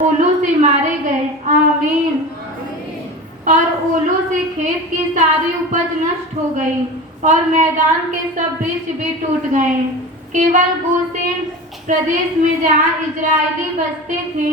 ओलों से मारे गए। आमीन। और ओलों से खेत की सारी उपज नष्ट हो गई और मैदान के सब वृक्ष भी टूट गए। केवल गोशेन प्रदेश में जहाँ इजरायली बसते थे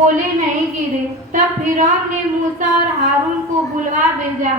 ओले नहीं गिरे। तब फिरौन ने मूसा और हारून को बुलवा भेजा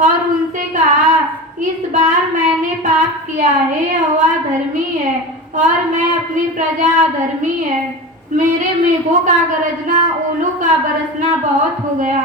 और उनसे कहा, इस बार मैंने पाप किया है, यहोवा धर्मी है और मैं अपनी प्रजा अधर्मी है। मेरे मेघों का गरजना, ओलों का बरसना बहुत हो गया।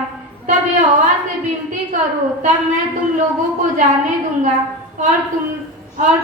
तब यहोवा से विनती करो, तब मैं तुम लोगों को जाने दूंगा और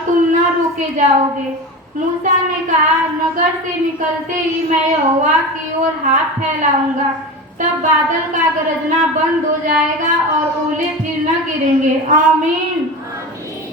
तुम न रोके जाओगे। मूसा ने कहा, नगर से निकलते ही मैं यहोवा की ओर हाथ फैलाऊंगा, तब बादल का गरजना बंद हो जाएगा और ओले फिर न गिरेंगे। आमीन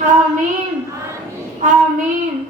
आमीन आमीन।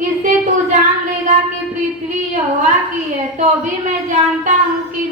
इससे तू जान लेगा कि पृथ्वी यहोवा की है। तो भी मैं जानता हूँ कि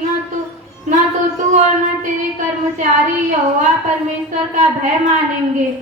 न तो तू और न तेरे कर्मचारी यहोवा परमेश्वर का भय मानेंगे।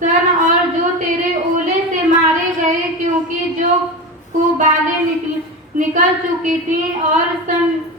सन और जो तेरे ओले से मारे गए, क्योंकि जो को बालें निकल चुकी थी और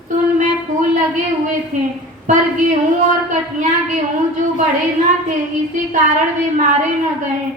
सुन में फूल लगे हुए थे, पर गेहूं और कटियां गेहूं जो बड़े न थे, इसी कारण वे मारे न गए।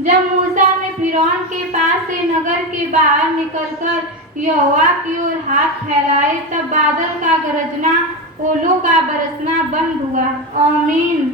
जब मूसा ने फिरौन के पास से नगर के बाहर निकलकर यहोवा की ओर हाथ फैलाए, तब बादल का गरजना, ओलों का बरसना बंद हुआ। आमीन।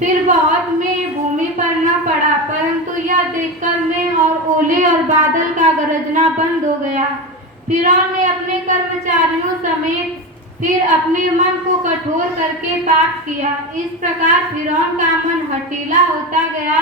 फिर बहुत में भूमि पर न पड़ा, परंतु यह देखकर में और ओले और बादल का गरजना बंद हो गया। फिरौन ने अपने कर्मचारियों समेत फिर अपने मन को कठोर करके पाप किया। इस प्रकार फिरौन का मन हठीला होता गया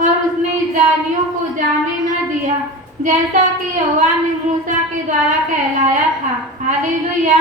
और उसने इस्राएलियों को जाने न दिया, जैसा कि यहोवा ने मूसा के द्वारा कहलाया था। Hallelujah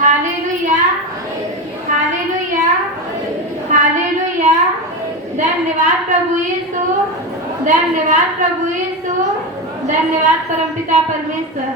hallelujah hallelujah hallelujah. धन्यवाद प्रभु यीशु, धन्यवाद प्रभु यीशु, धन्यवाद परमपिता परमेश्वर।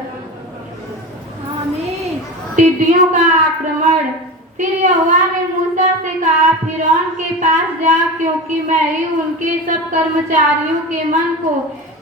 आमीन। टिड्डियों का आक्रमण। फिर यहोवा ने मूसा से कहा, फिरौन के पास जा, क्योंकि मैं ही उनके सब कर्मचारियों के मन को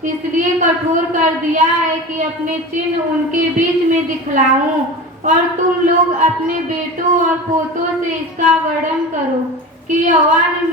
इसलिए कठोर कर दिया है कि अपने चिन्ह उनके बीच में दिखलाऊं, और तुम लोग अपने बेटों और पोतों से इसका वर्णन करो कि यहोवा ने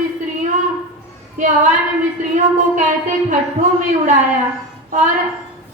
मिस्रियों को कैसे ठट्ठों में उड़ाया और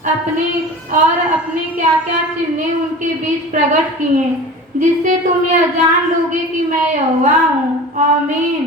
अपने क्या क्या चिन्ह उनके बीच प्रकट किए, जिससे तुम यह जान लोगे कि मैं यहोवा हूँ। आमीन।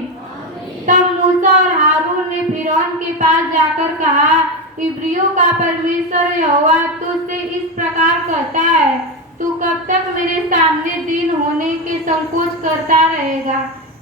तब मूसा और हारून ने फिरौन के पास जाकर कहा, इब्रियों का परमेश्वर यहोवा तुझसे इस प्रकार कहता है, तू कब तक मेरे सामने दीन होने के संकोच करता रहेगा?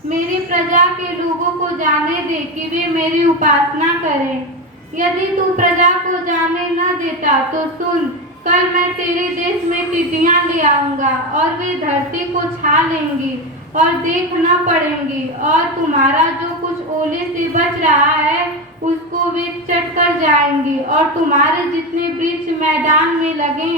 मेरी प्रजा के लोगों को जाने दे कि वे मेरी उपासना करें। यदि तू प्रजा को जाने न देता तो सुन, कल मैं तेरे देश में टिड्डियां ले आऊंगा और वे धरती को छा लेंगी और देख न पड़ेंगी, और तुम्हारा जो कुछ ओले से बच रहा है उसको वे चट कर जाएंगी, और तुम्हारे जितने वृक्ष मैदान में लगे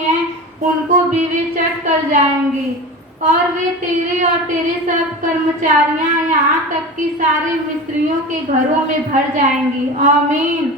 हैं उनको भी वे चट कर जाएंगी, और वे तेरे और तेरे सब कर्मचारियां यहाँ तक कि सारे मिस्रियों के घरों में भर जाएंगी। आमीन।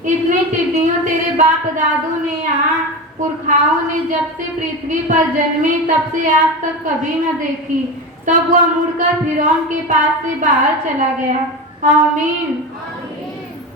इतनी टिड्डियों तेरे बाप दादों ने, यहाँ पुरखाओं ने जब से पृथ्वी पर जन्मे तब से आज तक कभी न देखी। तब वह मुड़कर फिरौन के पास से बाहर चला गया। आमीन।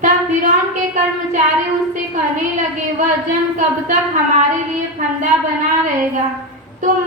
तब फिरौन के कर्मचारी उससे कहने लगे, वह जन कब तक हमारे लिए फंदा बना रहेगा? तुम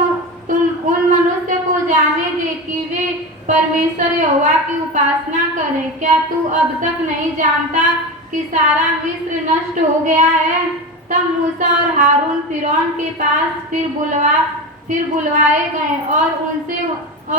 उन मनुष्य को जाने दे कि वे परमेश्वर यहोवा की उपासना करें। क्या तू अब तक नहीं जानता कि सारा मिस्र नष्ट हो गया है? तब मूसा और हारून फिरौन के पास फिर बुलवाए गए और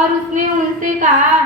उसने उनसे कहा,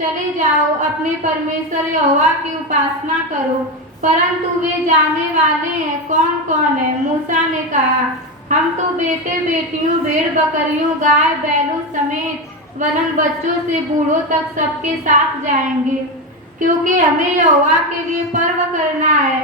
चले जाओ, अपने परमेश्वर यहोवा की उपासना करो। परंतु वे जाने वाले हैं कौन कौन है? मूसा ने कहा, हम तो बेटे बेटियों, भेड़ बकरियों, गाय बैलों समेत वरन बच्चों से बूढ़ों तक सबके साथ जाएंगे, क्योंकि हमें यहोवा के लिए पर्व करना है।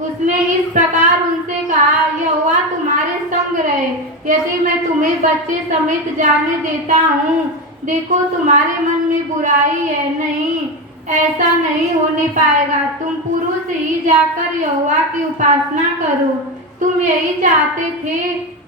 उसने इस प्रकार उनसे कहा, यहोवा तुम्हारे संग रहे। यदि मैं तुम्हें बच्चे समेत जाने देता हूँ, देखो तुम्हारे मन में बुराई है, नहीं, ऐसा नहीं होने पाएगा। तुम पुरुष ही जाकर यहोवा की उपासना करो। तुम यही चाहते थे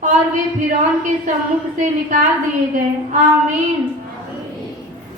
और वे फिरौन के सम्मुख से निकाल दिए गए। आमीन।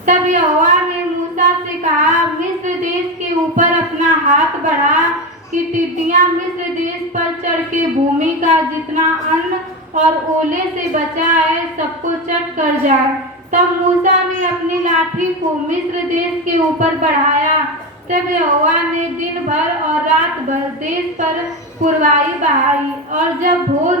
तब यहोवा ने मूसा से कहा, मिस्र देश के ऊपर अपना हाथ बढ़ा कि टिड्डियां मिस्र देश पर चढ़ के भूमि का जितना अन्न और ओले से बचा है सबको चट कर जाए। तब मूसा ने अपनी लाठी को मिस्र देश के ऊपर बढ़ाया। तब यहोवा ने दिन भर और रात भर देश पर पुरवाई बहाई, और जब भोर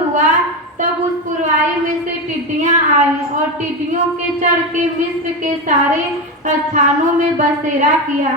हुआ तब उस पुरवाई में से टिड्डियां आई और टिड्डियों के चढ़ के मिस्र के सारे स्थानों में बसेरा किया।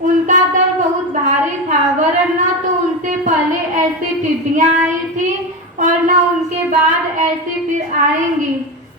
उनका दल बहुत भारी था, वरन न तो उनसे पहले ऐसी टिड्डियां आई थी और न उनके बाद ऐसी फिर आएंगी।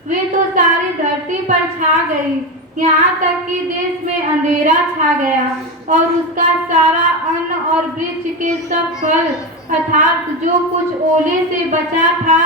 वे तो सारी धरती पर छा गई, यहाँ तक कि देश में अंधेरा छा गया, और उसका सारा अन्न और वृक्ष के सब फल अर्थात जो कुछ ओले से बचा था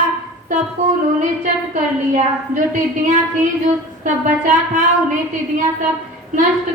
सबको उन्होंने चट कर लिया। जो टिड्डियां थी, जो सब बचा था, उन्हें टिड्डियां सब नष्ट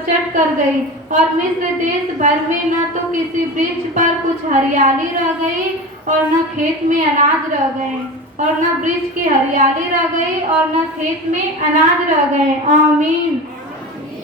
चट कर गई। और मिस्र देश भर में न तो किसी वृक्ष पर कुछ हरियाली रह गई और न खेत में अनाज रह गए, और न वृक्ष की हरियाली रह गई और न खेत में अनाज रह गए। आमीन।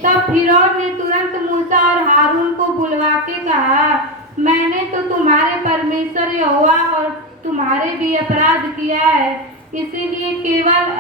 तब फिरौन ने तुरंत मूसा और हारून को बुलवा के कहा, मैंने तो तुम्हारे परमेश्वर यहोवा और तुम्हारे भी अपराध किया है, इसीलिए केवल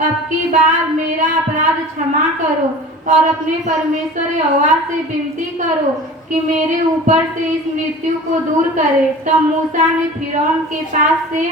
अब की बार मेरा अपराध क्षमा करो और अपने परमेश्वर यहोवा से विनती करो कि मेरे ऊपर से इस मृत्यु को दूर करे। तब मूसा ने फिरौन के पास से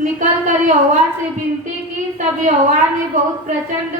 निकल कर यहोवा से विनती की। तब यहोवा ने बहुत प्रचंड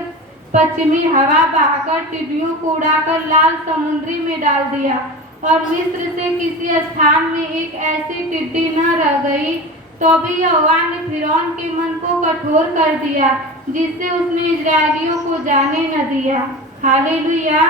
पश्चिमी हवा बहाकर टिड्डियों को उड़ाकर लाल समुद्री में डाल दिया, और मिस्र से किसी स्थान में एक ऐसी टिड्डी न रह गई। तो भी यहोवा ने फिरौन के मन को कठोर कर दिया, जिससे उसने इजरायलियों को जाने न दिया। Hallelujah,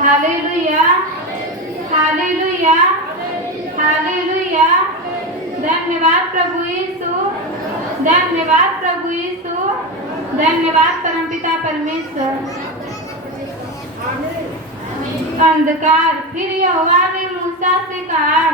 hallelujah, hallelujah, hallelujah. धन्यवाद प्रभु यीशु, धन्यवाद प्रभु यीशु, धन्यवाद परमपिता परमेश्वर। अंधकार। फिर यहोवा ने मूसा से कहा,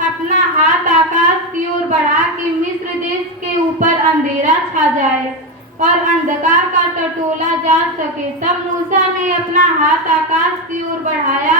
अपना हाथ आकाश की ओर बढ़ा कि मिस्र देश के ऊपर अंधेरा छा जाए और अंधकार का टटोला जा सके। तब मूसा ने अपना हाथ आकाश की ओर बढ़ाया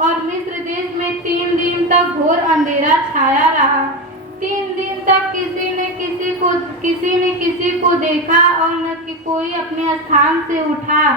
और मिस्र देश में 3 दिन तक घोर अंधेरा छाया रहा। 3 दिन तक किसी ने किसी को देखा और न कि कोई अपने स्थान से उठा,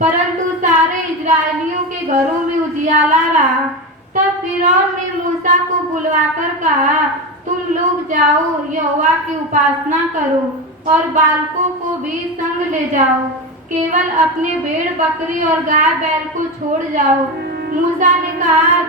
परंतु सारे इजरायलियों के घरों में उजियाला रहा। तब फिरौन ने मूसा को बुलवाकर कहा, तुम लोग जाओ, यहोवा की उपासना करो और बालकों को भी संग ले जाओ, केवल अपने भेड़ बकरी और गाय बैल को छोड़ जाओ। मूसा ने कहा,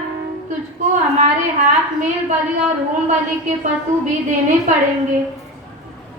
तुझको हमारे हाथ मेल बलि और होम बलि के पशु भी देने पड़ेंगे,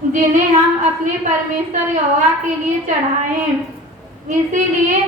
जिन्हें हम अपने परमेश्वर यहोवा के लिए चढ़ाएं। इसीलिए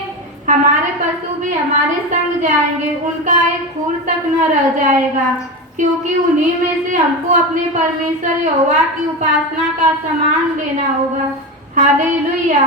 हमारे पशु भी हमारे संग जाएंगे, उनका एक खूर तक न रह जाएगा, क्योंकि उन्हीं में से हमको अपने परमेश्वर यहोवा की उपासना का सामान लेना होगा। हालेलुया।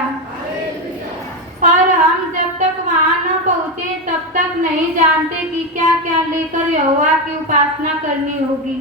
और हम जब तक वहाँ न पहुँचे तब तक नहीं जानते कि क्या क्या लेकर यहोवा की उपासना करनी होगी।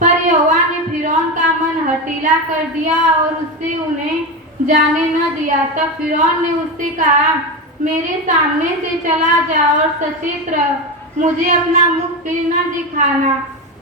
पर यहोवा ने फिरौन का मन हठीला कर दिया और उससे उन्हें जाने न दिया। तब फिरौन ने उससे कहा, मेरे सामने से चला जा और सचेत रह, मुझे अपना मुख फिर न दिखाना,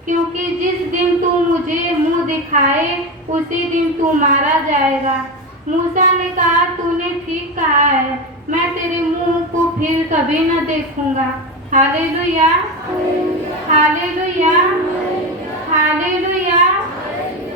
क्योंकि जिस दिन तू मुझे मुंह दिखाए उसी दिन तू मारा जाएगा। मूसा ने कहा, तूने ठीक कहा है, मैं तेरे मुंह को फिर कभी न देखूंगा। Hallelujah, hallelujah, hallelujah.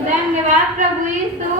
धन्यवाद प्रभु यीशु,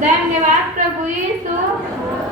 धन्यवाद प्रभु यीशु,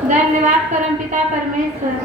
धन्यवाद परमपिता परमेश्वर।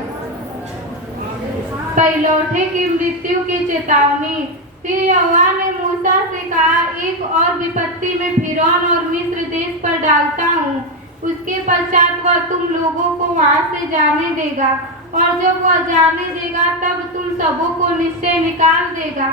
पहिलौठे की मृत्यु की चेतावनी। फिर यहोवा ने मूसा से कहा, एक और विपत्ति में फिरौन और मिस्र देश पर डालता हूँ, उसके पश्चात वह तुम लोगों को वहाँ से जाने देगा, और जब वह जाने देगा तब तुम सबों को निश्चय निकाल देगा।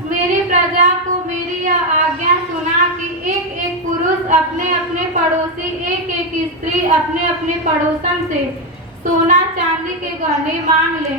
मेरी प्रजा को मेरी यह आज्ञा सुना कि एक एक पुरुष अपने अपने पड़ोसी, एक एक स्त्री अपने अपने पड़ोसन से सोना चांदी के गहने मांग ले।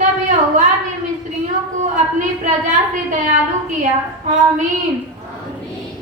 तब यहोवा ने मिस्रियों को अपनी प्रजा से दयालु किया। आमीन।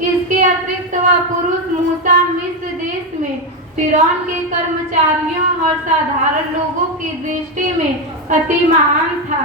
इसके अतिरिक्त वह पुरुष मूसा मिस्र देश में फिरौन के कर्मचारियों और साधारण लोगों की दृष्टि में अति महान था।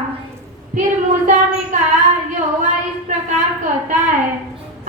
फिर मूसा ने कहा, यहोवा इस प्रकार कहता है,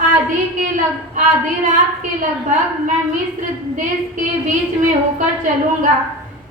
आधी रात के लगभग मैं मिस्र देश के बीच में होकर चलूंगा।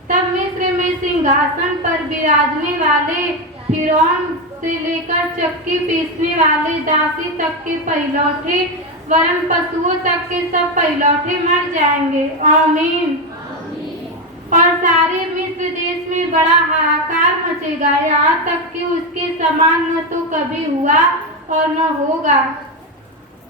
तब मिस्र में सिंहासन पर विराजने वाले फिरौन से लेकर चक्की पीसने वाले दासी तक के पहिलौठे वरन पशुओं तक के सब पहिलौठे मर जाएंगे। आमीन। और सारे मिस्र देश में बड़ा हाहाकार मचेगा, यहाँ तक कि उसके समान न तो कभी हुआ और न होगा।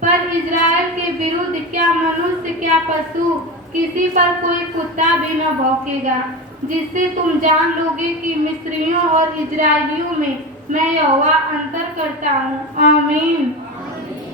पर इजराइल के विरुद्ध क्या मनुष्य क्या पशु, किसी पर कोई कुत्ता भी न भौंकेगा, जिससे तुम जान लोगे कि मिस्रियों और इजरायलियों में मैं यहोवा अंतर करता हूँ। आमीन।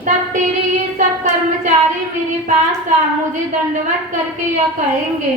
तब तेरे ये सब कर्मचारी मेरे पास आ मुझे दंडवत करके यह कहेंगे,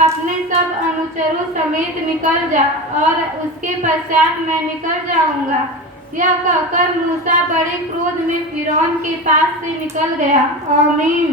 अपने सब अनुचरों समेत निकल जा, और उसके पश्चात मैं निकल जाऊंगा। यह कहकर मूसा बड़े क्रोध में फिरौन के पास से निकल गया। आमीन।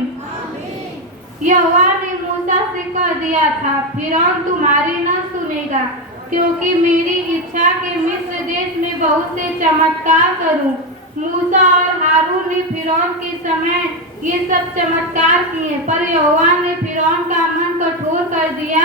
यहोवा ने मूसा से कह दिया था, फिरौन तुम्हारी न सुनेगा, क्योंकि मेरी इच्छा के मिस्र देश में बहुत से चमत्कार करूं। मूसा और हारून ने फिरौन के समय ये सब चमत्कार किए, पर यहोवा ने फिरौन का मन कठोर कर दिया,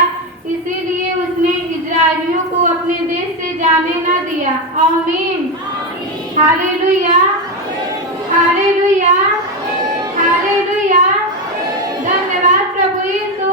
इसीलिए उसने इजरायलियों को अपने देश से जाने न दिया। आमीन। Hallelujah, hallelujah, hallelujah. धन्यवाद प्रभु यीशु,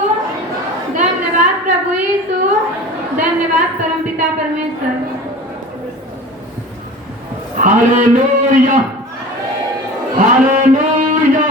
धन्यवाद प्रभु यीशु, धन्यवाद परमपिता परमेश्वर। Hallelujah, hallelujah,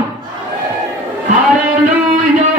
hallelujah.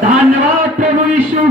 धन्यवाद प्रभु यीशु,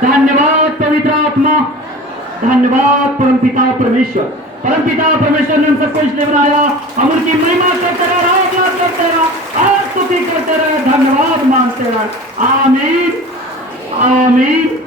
धन्यवाद पवित्र आत्मा, धन्यवाद परमपिता परमेश्वर। परमपिता परमेश्वर ने हम सबको इसलिए बनाया, हम उनकी महिमा करते रहे, आराधना करते रहे, स्तुति करते रहे, धन्यवाद मानते रहे। आमीन, आमीन,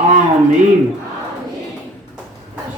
आमीन।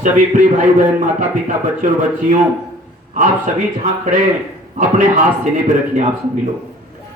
सभी प्रिय भाई बहन, माता पिता, बच्चे और बच्चियों, आप सभी जहां खड़े हैं अपने हाथ सीने पे रखिए। आप सभी लोग,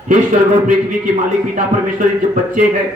हे स्वर्ग और पृथ्वी के मालिक पिता परमेश्वर, जो बच्चे हैं,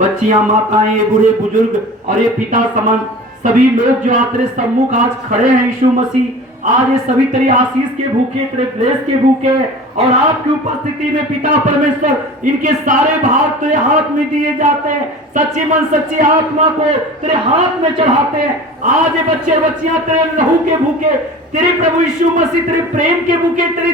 बच्चियां, माताएं, बूढ़े बुजुर्ग और ये पिता समान सभी लोग जो आप तेरे सम्मुख आज खड़े हैं यीशु मसीह, आज ये सभी तेरी आशीष के भूखे, तेरे प्रेस के भूखे, और आपकी उपस्थिति में पिता परमेश्वर इनके सारे भाग तेरे हाथ में दिए जाते हैं। सच्चे मन सच्ची आत्मा को तेरे हाथ में चढ़ाते हैं। आज ये बच्चे बच्चियां तेरे लहू के भूखे, तेरे प्रभु यीशु मसीह तेरे प्रेम के भूखे, तेरी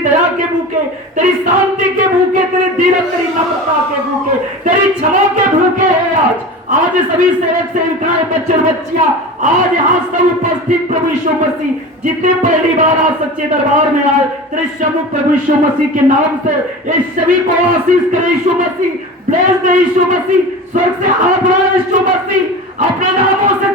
दया के भूखे, तेरी शांति के भूखे, तेरी दीनता, तेरी नम्रता के भूखे, तेरी क्षमा के भूखे हैं। आज सभी सेवक सेविकाएं, बच्चे बच्चियां आज यहाँ सब उपस्थित प्रभु यीशु मसीह, जितने पहली बार आज सच्चे दरबार में आए, तेरे सम्मुख प्रभु यीशु मसीह के नाम से ये सभी को आशीष करे यीशु मसीह, ब्लेस दे यीशु मसीह, स्वर्ग से हाथ बढ़ाए यीशु मसीह, अपने नामों से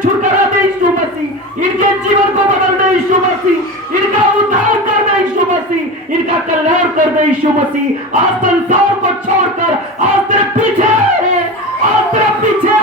छुटकारा दे यीशु मसीह, इनके जीवन को बदल दे यीशु मसीह, इनका उद्धार कर दे यीशु मसीह, इनका कल्याण कर दे यीशु मसीह। आज संसार को छोड़कर आज तेरे पीछे, आज तेरे पीछे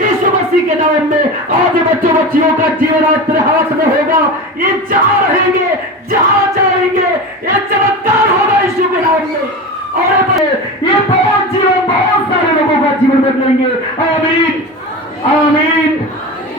यीशु मसीह के नाम में आज बच्चों बच्चियों का जीवन आज तेरे हाथ में होगा। ये जहां रहेंगे, जहां जाएंगे, ये चमत्कार होगा यीशु के नाम में, और ये बहुत जीवन, बहुत सारे लोगों का जीवन बदलेंगे। आमीन, आमीन,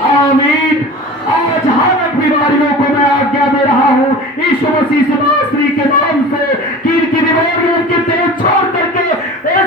आमीन। आज हर बीमारियों को मैं आज्ञा दे रहा हूँ यीशु मसीह सुनाश्री के नाम से कि इनकी बीमारियों के तेल छोड़ करके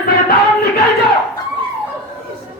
शैतान निकल जाओ।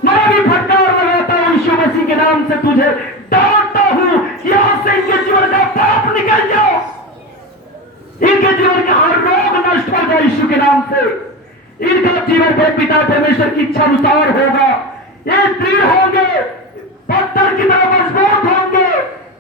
मैं भी फटकार लगाता हूँ यीशु मसीह के नाम से, तुझे डांटता हूँ, यहाँ से इनके जीवन का पाप निकल जाओ, इनके जीवन का हर रोग नष्ट हो जाए यीशु के नाम से। इनका जीवन पर पिता परमेश्वर की इच्छा अनुसार होगा। ये दृढ़ होंगे, पत्थर की तरह मजबूत होंगे,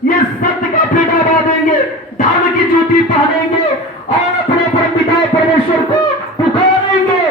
ये सत्य का पेटा बांधेंगे, धर्म की जूती पहनेंगे और अपने पिता परमेश्वर को पुकारेंगे,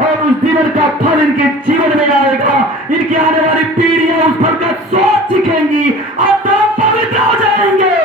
और उस जीवन का फल इनके जीवन में आएगा। इनकी आने वाली पीढ़ियां उस फल का स्वाद सीखेंगी, आत्मा पवित्र हो जाएंगे,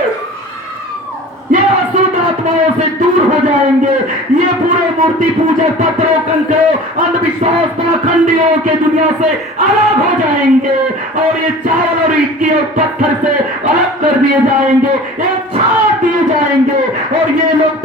ये अशुद्ध आत्माओं से दूर हो जाएंगे, ये पूरे मूर्ति पूजक, पत्थरों, कंकरों, अंधविश्वास, पाखंडियों के दुनिया से अलग हो जाएंगे, और ये चावल और ईंट और पत्थर से अलग कर दिए जाएंगे, ये छाट दिए जाएंगे, और ये लोग